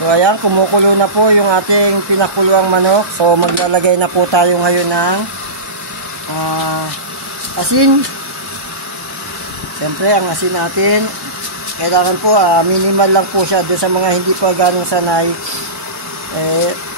So ayan, kumukulo na po yung ating pinakuluang manok. So maglalagay na po tayo ngayon ng asin. Siyempre ang asin natin, kailangan po minimal lang po siya doon sa mga hindi pa ganong sanay.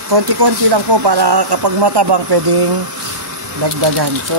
Konti-konti lang po para kapag matabang pwedeng dagdagan. So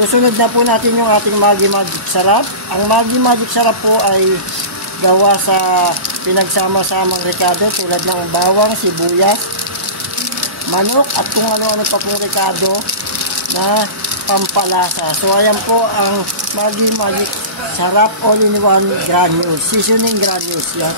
susunod na po natin yung ating Maggi Magic Sarap. Ang Maggi Magic Sarap po ay gawa sa pinagsama-samang rekado tulad ng bawang, sibuyas, manok at kung ano-ano pa pong rekado na pampalasa. So ayan po ang Maggi Magic Sarap All-in-One Granules, seasoning granules yan.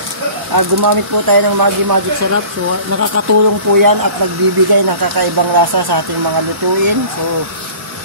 Gumamit po tayo ng Maggi Magic Sarap. So nakakatulong po yan at nagbibigay ng kakaibang lasa sa ating mga lutuin. So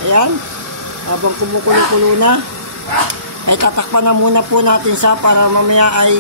ayan, habang kumukulo-kulo na, ay tatakpan na muna po natin siya para mamaya ay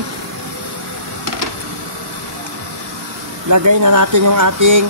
lagay na natin yung ating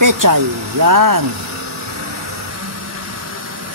pechay. Yan.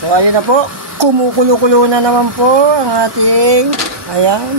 So ayun na po, kumukulo-kulo na naman po ang ating, ayan.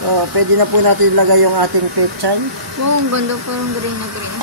So pwede na po natin ilagay yung ating pechay. Wow, ang ganda, parang green na green.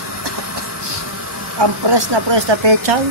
Ang press na pechay.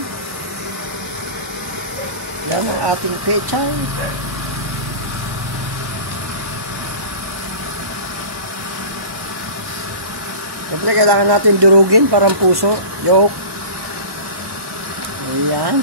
Yan ang ating pechay. Siyempre, kailangan natin durugin parang puso. Yolk. Ayan.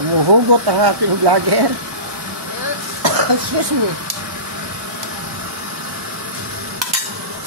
Humuhugot ang ating vlogger. Excuse me.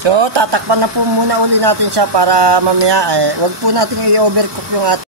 So, tatakpan na po muna uli natin siya para mamaya, wag po natin i-overcook yung ating